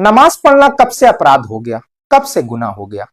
नमाज पढ़ना कब से अपराध हो गया, कब से गुनाह हो गया?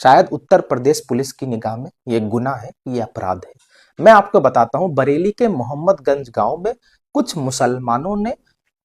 शायद उत्तर प्रदेश पुलिस की निगाह में ये गुनाह है, ये अपराध है। मैं आपको बताता हूं, बरेली के मोहम्मदगंज गांव में कुछ मुसलमानों ने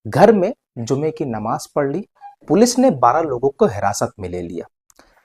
घर में जुमे की नमाज पढ़ ली। पुलिस ने 12 लोगों को हिरासत में ले लिया।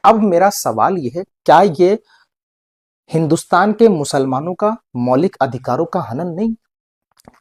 अब मेरा सवाल यह है, क्या ये हिंदुस्तान के मुसलमानों का मौलिक अधिकारों का हनन नहीं?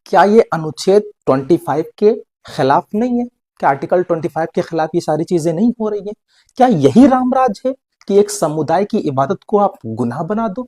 क्या ये अनुच्छेद 25 के खिलाफ नहीं है? क्या आर्टिकल 25 के खिलाफ ये सारी चीजें नहीं हो रही है? क्या यही रामराज है कि एक समुदाय की इबादत को आप गुनाह बना दो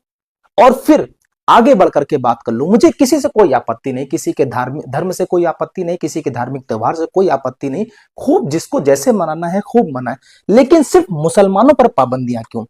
और फिर आगे बढ़कर के बात कर लो? मुझे किसी से कोई आपत्ति नहीं, किसी के धर्म से कोई आपत्ति नहीं, किसी के धार्मिक त्योहार से कोई आपत्ति नहीं। खूब जिसको जैसे मनाना है खूब मनाए, लेकिन सिर्फ मुसलमानों पर पाबंदियां क्यों?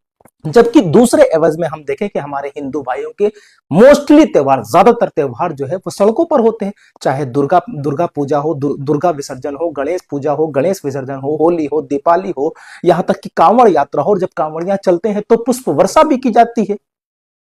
जबकि दूसरे एवज में हम देखें कि हमारे हिंदू भाइयों के मोस्टली त्योहार, ज्यादातर त्योहार जो है वो सड़कों पर होते हैं। चाहे दुर्गा पूजा हो, दुर्गा विसर्जन हो, गणेश पूजा हो, गणेश विसर्जन हो, होली हो, दीपावली हो, यहाँ तक कि कांवड़ यात्रा हो। और जब कांवड़ियां चलते हैं तो पुष्प वर्षा भी की जाती है।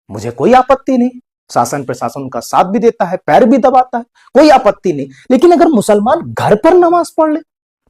मुझे कोई आपत्ति नहीं, शासन प्रशासन उनका साथ भी देता है, पैर भी दबाता है, कोई आपत्ति नहीं। लेकिन अगर मुसलमान घर पर नमाज पढ़ ले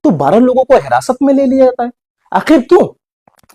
तो 12 लोगों को हिरासत में ले लिया जाता है। आखिर क्यों?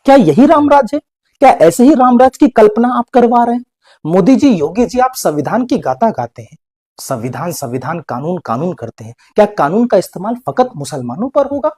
क्या यही रामराज है? क्या ऐसे ही रामराज की कल्पना आप करवा रहे हैं? मोदी जी, योगी जी, आप संविधान की गाथा गाते हैं, संविधान संविधान, कानून कानून करते हैं। क्या कानून का इस्तेमाल फकत मुसलमानों पर होगा?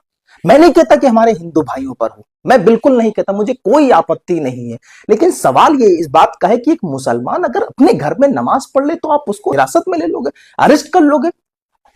मैं नहीं कहता कि हमारे हिंदू भाइयों पर हो, मैं बिल्कुल नहीं कहता, मुझे कोई आपत्ति नहीं है। लेकिन सवाल ये इस बात का है कि एक मुसलमान अगर अपने घर में नमाज पढ़ ले तो आप उसको हिरासत में ले लोगे, अरेस्ट कर लोगे?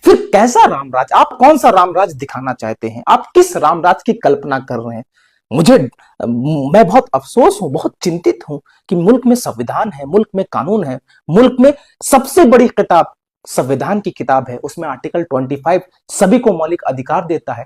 फिर कैसा रामराज? आप कौन सा रामराज दिखाना चाहते हैं? आप किस रामराज की कल्पना कर रहे हैं? मैं बहुत अफसोस हूं, बहुत चिंतित हूं कि मुल्क में संविधान है, मुल्क में कानून है, मुल्क में सबसे बड़ी किताब संविधान की किताब है, उसमें आर्टिकल 25 सभी को मौलिक अधिकार देता है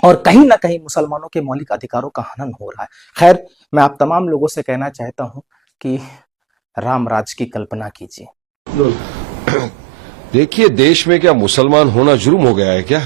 और कहीं ना कहीं मुसलमानों के मौलिक अधिकारों का हनन हो रहा है। खैर, मैं आप तमाम लोगों से कहना चाहता हूं कि रामराज की कल्पना कीजिए। देखिए, देश में क्या मुसलमान होना जुर्म हो गया है क्या?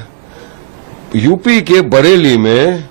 यूपी के बरेली में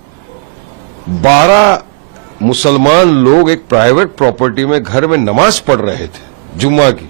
12 मुसलमान लोग एक प्राइवेट प्रॉपर्टी में घर में नमाज पढ़ रहे थे जुम्मा की।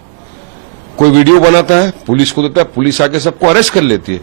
कोई वीडियो बनाता है, पुलिस को देता है, पुलिस आके सबको अरेस्ट कर लेती है।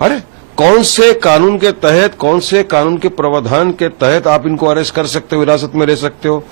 अरे कौन से कानून के तहत, कौन से कानून के प्रावधान के तहत आप इनको अरेस्ट कर सकते हो, हिरासत में ले सकते हो?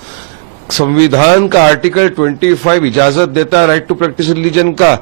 संविधान का आर्टिकल 25 इजाजत देता है राइट टू प्रैक्टिस रिलीजन का,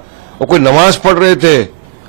और कोई नमाज पढ़ रहे थे,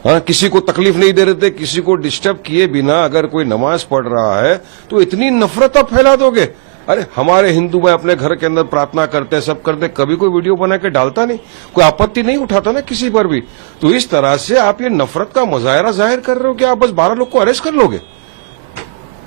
हाँ, किसी को तकलीफ नहीं दे रहे थे, किसी को डिस्टर्ब किए बिना अगर कोई नमाज पढ़ रहा है तो इतनी नफरत आप फैला दोगे? अरे हमारे हिंदू भाई अपने घर के अंदर प्रार्थना करते, सब करते, कभी कोई वीडियो बना के डालता नहीं, कोई आपत्ति नहीं उठाता ना किसी पर भी। तो इस तरह से आप ये नफरत का मुजाहरा जाहिर कर रहे हो कि आप बस 12 लोग को अरेस्ट कर लोगे?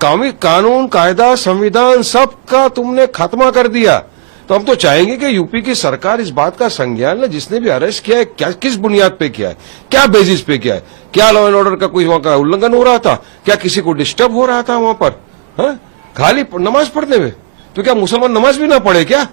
कानून, कायदा, संविधान सबका तुमने खात्मा कर दिया। तो हम तो चाहेंगे कि यूपी की सरकार इस बात का संज्ञान ले, जिसने भी अरेस्ट किया है क्या, किस बुनियाद पे किया है, क्या बेसिस पे किया है, क्या लॉ एंड ऑर्डर का कोई वहां का उल्लंघन हो रहा था, क्या किसी को डिस्टर्ब हो रहा था वहां पर? हाँ? खाली नमाज पढ़ने में तो क्या मुसलमान नमाज भी ना पढ़े क्या?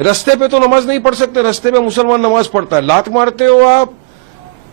रस्ते पे तो नमाज नहीं पढ़ सकते, रस्ते में मुसलमान नमाज पढ़ता है, लात मारते हो आप,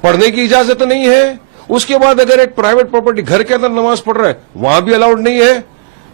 पढ़ने की इजाजत नहीं है। उसके बाद अगर एक प्राइवेट प्रॉपर्टी घर के अंदर नमाज पढ़ रहा है, वहां भी अलाउड नहीं है।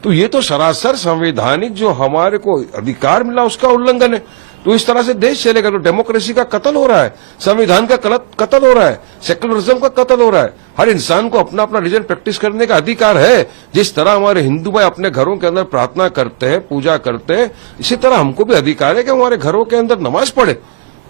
तो ये तो सरासर संवैधानिक जो हमारे को अधिकार मिला उसका उल्लंघन है। तो इस तरह से देश चलेगा तो डेमोक्रेसी का कत्ल हो रहा है, संविधान का कत्ल हो रहा है, सेक्युलरिज्म का कत्ल हो रहा है। हर इंसान को अपना अपना रिलीजन प्रैक्टिस करने का अधिकार है। जिस तरह हमारे हिंदू भाई अपने घरों के अंदर प्रार्थना करते हैं, पूजा करते हैं, इसी तरह हमको भी अधिकार है कि हमारे घरों के अंदर नमाज पढ़े।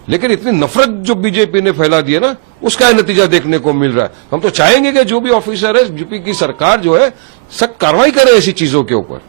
लेकिन इतनी नफरत जो बीजेपी ने फैला दी है ना, उसका नतीजा देखने को मिल रहा है। हम तो चाहेंगे कि जो भी ऑफिसर है, यूपी की सरकार जो है, सख्त कार्रवाई करे ऐसी चीजों के ऊपर।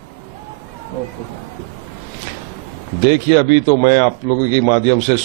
देखिए, अभी तो मैं आप लोगों के माध्यम से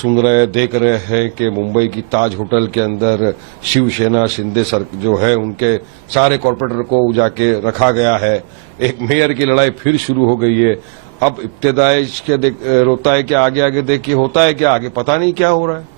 देख रहे हैं कि मुंबई की ताज होटल के अंदर शिवसेना शिंदे सर जो है उनके सारे कॉर्पोरेटर को जाके रखा गया है। एक मेयर की लड़ाई फिर शुरू हो गई है। अब इब्तिदाई के रोता है कि आगे आगे देखिए होता है क्या, आगे पता नहीं क्या हो रहा है।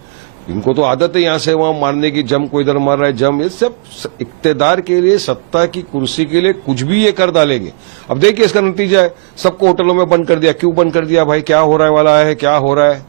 इनको तो आदत है यहां से वहां मारने की, जम को इधर मार रहा है, जम, ये सब इक्तेदार के लिए, सत्ता की कुर्सी के लिए कुछ भी ये कर डालेंगे। अब देखिए इसका नतीजा है, सबको होटलों में बंद कर दिया। क्यों बंद कर दिया भाई? क्या हो रहा है वाला है, क्या हो रहा है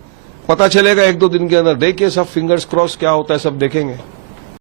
पता चलेगा 1-2 दिन के अंदर। देखिए सब फिंगर्स क्रॉस क्या होता है, सब देखेंगे।